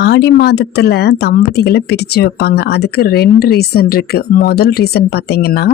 ஆடி மாதத்துல தம்பதிகள பிரிச்சு வைப்பாங்க. அதுக்கு 2 ரீசன் இருக்கு. முதல் ரீசன் பார்த்தீங்கன்னா,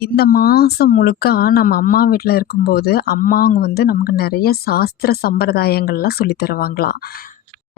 இந்த மாசம் முழுக்க நம்ம அம்மா வீட்ல இருக்கும்போது, அம்மாங்க நமக்கு நெறைய சாஸ்திர சம்பிரதாயங்கள்லாம் சொல்லி தருவாங்களாம்.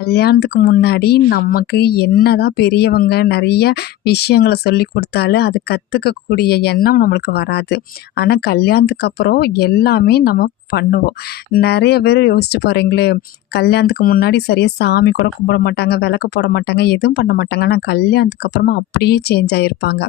கல்யாணத்துக்கு முன்னாடி நமக்கு என்னதான் பெரியவங்க நெறைய விஷயங்கள சொல்லிக் குடுத்தாலும், அது கத்துக்கக்கூடிய எண்ணம் நம்மளுக்கு வராது. ஆனா கல்யாணத்துக்கு அப்புறம் எல்லாமே நம்ம பண்ணுவோம். நெறைய பேரு யோசிச்சு பாருங்களேன், கல்யாணத்துக்கு முன்னாடி சரியா சாமி கூட கும்பிட மாட்டாங்க, விளக்கு போட மாட்டாங்க, எதுவும் பண்ண மாட்டாங்க. ஆனா கல்யாணத்துக்கு அப்புறமா அப்படியே சேஞ்ச் ஆயிருப்பாங்க.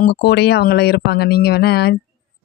உங்க கூடயே அவங்கள இருப்பாங்க. நீங்க வேணா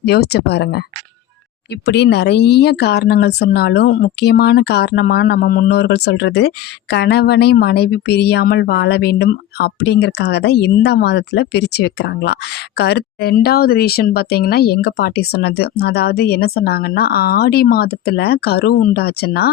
யோசிச்சு பாருங்க. இப்படி நெறைய காரணங்கள் சொன்னாலும், முக்கியமான காரணமா நம்ம முன்னோர்கள் சொல்றது, கணவனை மனைவி பிரியாமல் வாழ வேண்டும் அப்படிங்கிறக்காக தான் இந்த மாதத்தில பிரிச்சு வைக்கிறாங்களாம். 2வது ரீசன் பார்த்தீங்கன்னா, எங்க பாட்டி சொன்னது. அதாவது என்ன சொன்னாங்கன்னா, ஆடி மாதத்தில கரு உண்டாச்சுன்னா,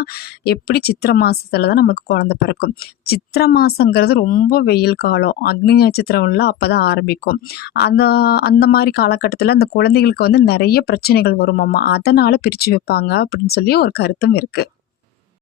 எப்படி சித்திரை மாசத்தில தான் நமக்கு குழந்தை பிறக்கும். சித்திரை மாசங்கிறது ரொம்ப வெயில் காலம். அக்னி நட்சத்திரம்லாம் அப்பதான் ஆரம்பிக்கும். அந்த அந்த மாரி காலகட்டத்தில அந்த குழந்தைகளுக்கு நெறைய பிரச்சனைகள் வருமாமா. அதனால பிரிச்சு வைப்பாங்க அப்படின்னு சொல்லி ஒரு கருத்தும் இருக்கு.